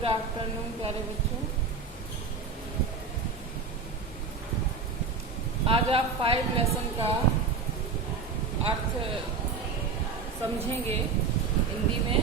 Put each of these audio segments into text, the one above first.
Good afternoon प्यारे बच्चों। आज आप 5 लेसन का अर्थ समझेंगे हिंदी में।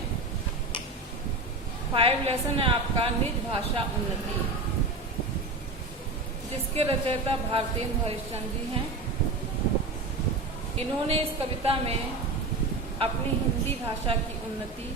5 लेसन है आपका निज भाषा उन्नति, जिसके रचयिता भारतेंदु हरिश्चंद्र जी हैं। इन्होंने इस कविता में अपनी हिंदी भाषा की उन्नति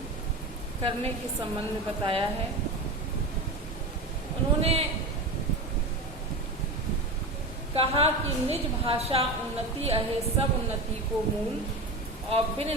करने के संबंध में बताया है। उन्होंने कहा कि निज भाषा उन्नति अहे सब उन्नति को मूल, और बिन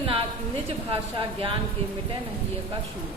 निज भाषा ज्ञान के मिटे नहीं का शूल,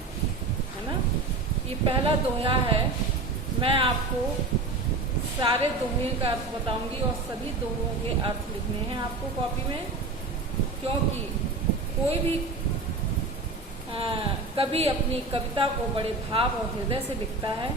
है ना। ये पहला दोहा है। मैं आपको सारे दोहे का अर्थ बताऊंगी और सभी दोहों के अर्थ लिखने हैं आपको कॉपी में, क्योंकि कोई भी कवि अपनी कविता को बड़े भाव और हृदय से लिखता है।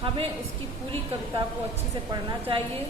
हमें उसकी पूरी कविता को अच्छे से पढ़ना चाहिए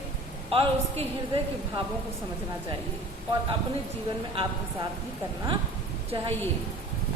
और उसके हृदय के भावों को समझना चाहिए और अपने जीवन में आत्मसात भी करना चाहिए।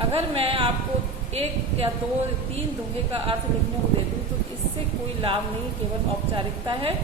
अगर मैं आपको 1 या 2 3 दोहे का अर्थ लिखने को दे दूँ तो इससे कोई लाभ नहीं, केवल औपचारिकता है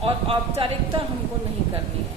और औपचारिकता हमको नहीं करनी है।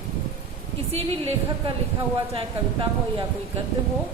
किसी भी लेखक का लिखा हुआ चाहे कविता हो या कोई गद्य हो,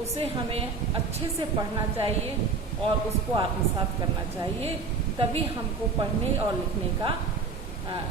उसे हमें अच्छे से पढ़ना चाहिए और उसको आत्मसात करना चाहिए, तभी हमको पढ़ने और लिखने का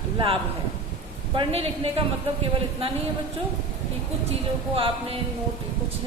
लाभ है। पढ़ने लिखने का मतलब केवल इतना नहीं है बच्चों कि कुछ चीज़ों को आपने कुछ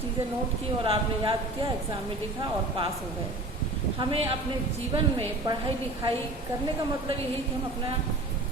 चीज़ें नोट की और आपने याद किया, एग्जाम में लिखा और पास हो गए। हमें अपने जीवन में पढ़ाई लिखाई करने का मतलब यही कि हम अपना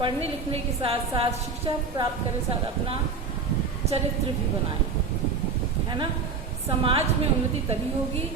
पढ़ने लिखने के साथ साथ शिक्षा प्राप्त करने के साथ अपना चरित्र भी बनाएं, है ना। समाज में उन्नति तभी होगी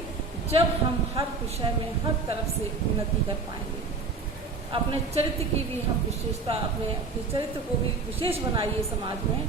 जब हम हर विषय में हर तरफ से उन्नति कर पाएंगे। अपने चरित्र की भी हम विशेषता, अपने चरित्र को भी विशेष बनाइए समाज में।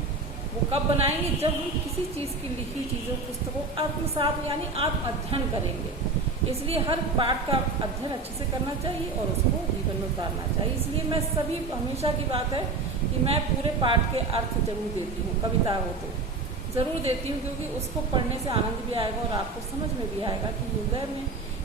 वो कब बनाएंगे? जब हम किसी चीज़ की लिखी चीज़ों पुस्तकों आत्मसात यानी आत्म अध्ययन करेंगे। इसलिए हर पाठ का अध्ययन अच्छे से करना चाहिए और उसको जीवन में उतारना चाहिए। इसलिए मैं सभी हमेशा की बात है कि मैं पूरे पाठ के अर्थ जरूर देती हूँ, कविता हो तो ज़रूर देती हूँ, क्योंकि उसको पढ़ने से आनंद भी आएगा और आपको समझ में भी आएगा कि हृदय में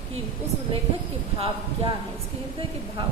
कि उस लेखक के भाव क्या है, उसके हृदय के भाव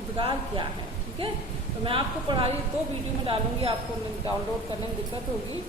उद्गार क्या है। ठीक है, तो मैं आपको पढ़ा रही 2 वीडियो में डालूंगी, आपको डाउनलोड करने में दिक्कत होगी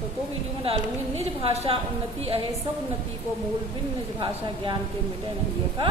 तो 2 वीडियो में डालूंगी। निज भाषा उन्नति अहे सब उन्नति को मूल, बिन निज भाषा ज्ञान के मिटे नहीं का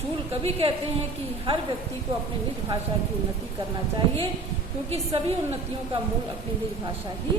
शूल। कवि कहते हैं कि हर व्यक्ति को अपनी निज भाषा की उन्नति करना चाहिए, क्योंकि सभी उन्नतियों का मूल अपनी निज भाषा ही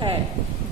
है।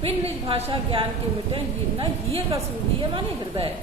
बिन निज भाषा ज्ञान के मिटे ही न हिय का शूल, हिय माने हृदय।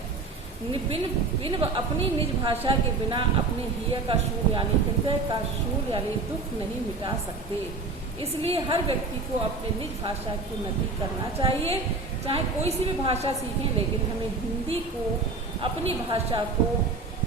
बिन अपनी निज भाषा के बिना अपने हिय का शूल यानी हृदय का शूल यानी दुख नहीं मिटा सकते। इसलिए हर व्यक्ति को अपने निज भाषा की उन्नति करना चाहिए। चाहे कोई सी भी भाषा सीखें, लेकिन हमें हिंदी को, अपनी भाषा को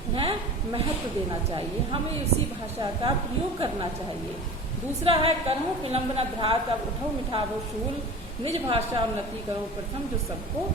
महत्व देना चाहिए। हमें इसी भाषा का प्रयोग करना चाहिए। दूसरा है करहु विलंब न भ्रात, अब उठो मिठावो शूल, निज भाषा उन्नति करो प्रथम जो सबको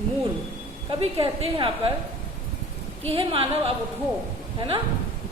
मूल। कभी कहते हैं यहाँ पर कि हे मानव अब उठो, है ना,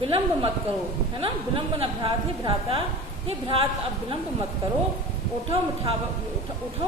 विलंब मत करो, है ना। विलंब न भ्रात, हे भ्राता, हे भ्रात अब विलंब मत करो। उठो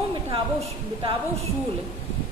मिटावो शूल,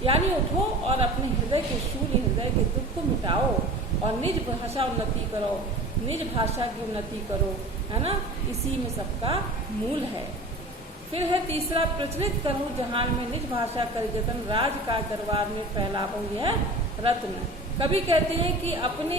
यानी उठो और अपने हृदय के शूल, हृदय के दुख को मिटाओ और निज भाषा उन्नति करो, निज भाषा की उन्नति करो, है ना। इसी में सबका मूल है। फिर है तीसरा, प्रचलित करूँ जहान में निज भाषा कर जतन, राज का दरबार में फैलाऊं यह रत्न। कभी कहते हैं कि अपने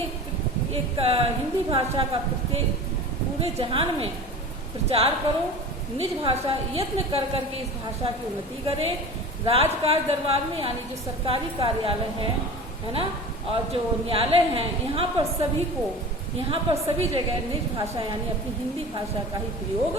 एक हिंदी भाषा का पूरे जहान में प्रचार करो, निज भाषा यत्न कर करके इस भाषा की उन्नति करें। राजकाज दरबार में यानी जो सरकारी कार्यालय है ना, और जो न्यायालय हैं, यहाँ पर सभी को, यहाँ पर सभी जगह निज भाषा यानी अपनी हिंदी भाषा का ही प्रयोग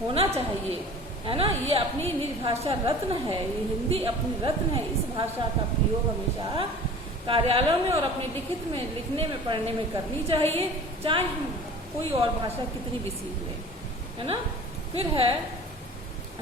होना चाहिए, है ना। ये अपनी निज भाषा रत्न है, ये हिंदी अपनी रत्न है। इस भाषा का प्रयोग हमेशा कार्यालयों में और अपने लिखित में, लिखने में, पढ़ने में करनी चाहिए, चाहे हम कोई और भाषा कितनी भी सीख लें, है ना। फिर है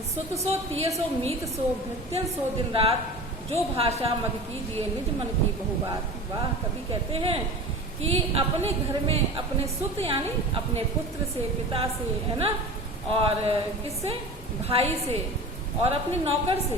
सुत सो तिय सो मीत सो भृत्यन सो दिन रात, जो भाषा मद कीजिए निज मन की बहुबात। वाह, कभी कहते हैं कि अपने घर में अपने सुत यानी अपने पुत्र से, पिता से, है ना, और किससे, भाई से, और अपने नौकर से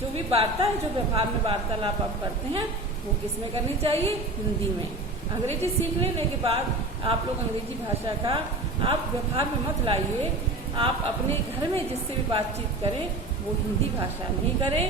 जो भी वार्ता है, जो व्यवहार में वार्तालाप आप करते हैं, वो किस में करनी चाहिए? हिंदी में। अंग्रेजी सीख लेने के बाद आप लोग अंग्रेजी भाषा का आप व्यवहार में मत लाइए। आप अपने घर में जिससे भी बातचीत करें वो हिंदी भाषा में ही करें,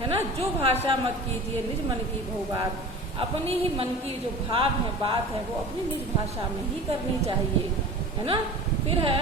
है ना। जो भाषा मत कीजिए निज मन की बहुबात, अपनी ही मन की जो भाव है, बात है, वो अपनी निज भाषा में ही करनी चाहिए, है ना। फिर है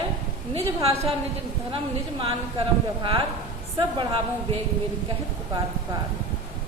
निज भाषा निज धर्म निज मान कर्म व्यवहार, सब बढ़ावों बेग मेरी कहत पुकार पुकार।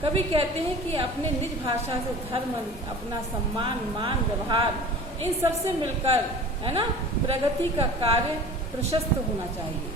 कवि कहते हैं कि अपने निज भाषा से धर्म, अपना सम्मान, मान, व्यवहार, इन सब से मिलकर, है ना, प्रगति का कार्य प्रशस्त होना चाहिए,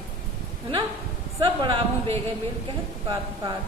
है ना। सब बढ़ावों बेगे मेल कहत पुकार पुकार,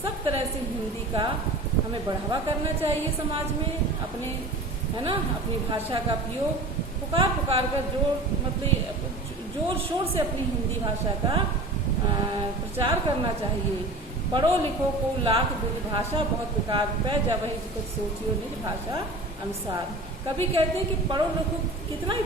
सब तरह से हिंदी का हमें बढ़ावा करना चाहिए समाज में, अपने, है ना, अपनी भाषा का प्रयोग पुकार पुकार कर जोर शोर से अपनी हिंदी भाषा का प्रचार करना चाहिए। पढ़ो लिखो को लाख दूध भाषा बहुत बेकार, पै जा वही कुछ सोचियो निज भाषा अनुसार। कभी कहते हैं कि पढ़ो लिखो, कितना ही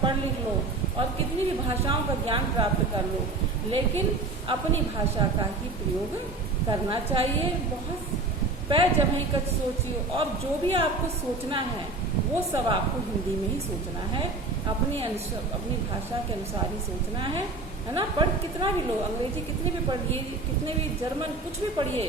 पढ़ लिख लो और कितनी भी भाषाओं का ज्ञान प्राप्त कर लो, लेकिन अपनी भाषा का ही प्रयोग करना चाहिए। बहुत पै जब ही कुछ सोचियो, और जो भी आपको सोचना है वो सब आपको हिंदी में ही सोचना है, अपनी भाषा के अनुसार ही सोचना है ना। पढ़ कितना भी लो, अंग्रेजी कितनी भी पढ़िए, कितने भी जर्मन कुछ भी पढ़िए,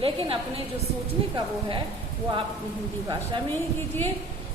लेकिन अपने जो सोचने का वो है वो आप अपनी हिंदी भाषा में ही कीजिए।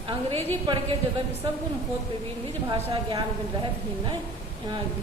अंग्रेजी पढ़ के जब सब गुण होत पे भी निज भाषा ज्ञान गुण रहत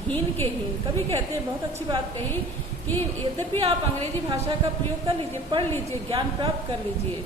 हीन के हीन। कभी कहते हैं, बहुत अच्छी बात कही कि यद्यपि आप अंग्रेजी भाषा का प्रयोग कर लीजिए, पढ़ लीजिए, ज्ञान प्राप्त कर लीजिए,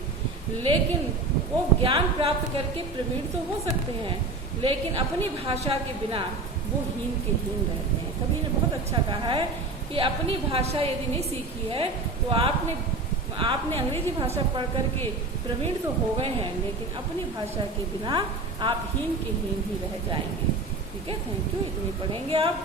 लेकिन वो ज्ञान प्राप्त करके प्रवीण तो हो सकते हैं, लेकिन अपनी भाषा के बिना वो हीन के हीन रहते हैं। कभी ने बहुत अच्छा कहा है कि अपनी भाषा यदि नहीं सीखी है तो आपने अंग्रेजी भाषा पढ़ करके प्रवीण तो हो गए हैं, लेकिन अपनी भाषा के बिना आप हीन के हीन ही रह जाएंगे। ठीक है, थैंक यू। इतनी पढ़ेंगे आप।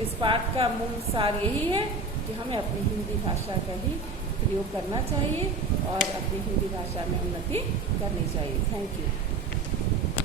इस पाठ का मूल सार यही है कि हमें अपनी हिंदी भाषा का ही प्रयोग करना चाहिए और अपनी हिंदी भाषा में उन्नति करनी चाहिए। Thank you.